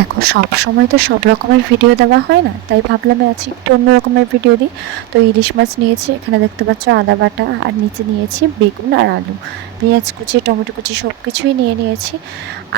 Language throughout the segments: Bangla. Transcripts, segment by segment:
দেখো সব সময় তো সব রকমের ভিডিও দেওয়া হয় না, তাই ভাবলাম আজ একটু অন্য রকমের ভিডিও দিই। তো ইলিশ মাছ নিয়েছি, এখানে দেখতে পাচ্ছ আদা বাটা, আর নিচে নিয়েছি বেগুন আর আলু, পেঁয়াজ কুচি, টমেটো কুচি সব কিছুই নিয়েছি।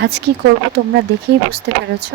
আজ কি করব তোমরা দেখেই বুঝতে পেরেছো।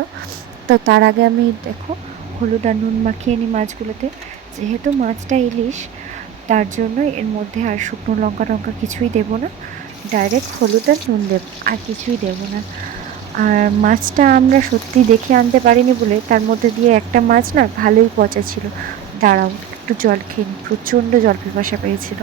তো তার আগে আমি দেখো হলুদ আর নুন মাখিয়ে নিই মাছগুলোতে। যেহেতু মাছটা ইলিশ, তার জন্য এর মধ্যে আর শুকনো লঙ্কা টঙ্কা কিছুই দেবো না, ডাইরেক্ট হলুদ আর নুন দেবো, আর কিছুই দেবো না। আর মাছটা আমরা সত্যি দেখে আনতে পারিনি বলে তার মধ্যে দিয়ে একটা মাছ না ভালোই পচা ছিল। দাঁড়াও একটু জল খেয়ে নিই, প্রচণ্ড জল পিপাসা পেয়েছিল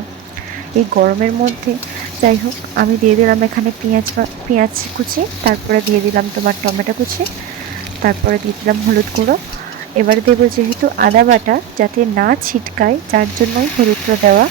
এই গরমের মধ্যে। যাই হোক, আমি দিয়ে দিলাম এখানে পেঁয়াজ কুচি, তারপরে দিয়ে দিলাম তোমার টমেটো কুচি, তারপরে দিয়ে দিলাম হলুদ গুঁড়ো। এবারে দেবো যেহেতু আদা বাটা, যাতে না ছিটকায়, যার জন্যই হলুদটা দেওয়া।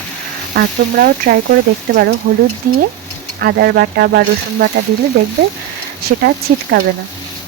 আর তোমরাও ট্রাই করে দেখতে পারো, হলুদ দিয়ে আদার বাটা বা রসুন বাটা দিলে দেখবে সেটা ছিটকাবে না।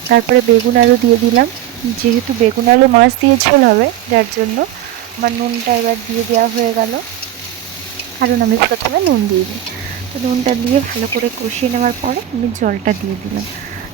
তারপরে বেগুন আলু দিয়ে দিলাম, যেহেতু বেগুন আলু মাছ দিয়ে ঝোল হবে, যার জন্য আমার নুনটা এবার দিয়ে দেওয়া হয়ে গেল, কারণ আমি প্রথমে নুন দিয়ে দিই। তো নুনটা দিয়ে ভালো করে কষিয়ে নেওয়ার পরে আমি জলটা দিয়ে দিলাম।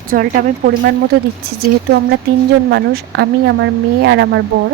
জলটা আমি পরিমাণ মতো দিচ্ছি, যেহেতু আমরা 3জন মানুষ, আমি, আমার মেয়ে আর আমার বর,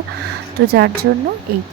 তো যার জন্য এই।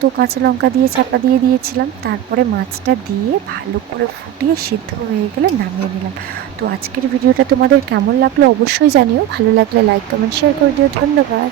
তো কাঁচা লঙ্কা দিয়ে চাপা দিয়ে দিয়েছিলাম, তারপরে মাছটা দিয়ে ভালো করে ফুটিয়ে সিদ্ধ হয়ে গেলে নামিয়ে নিলাম। তো আজকের ভিডিওটা তোমাদের কেমন লাগলো অবশ্যই জানিও, ভালো লাগলে লাইক কমেন্ট শেয়ার করে দিও। ধন্যবাদ।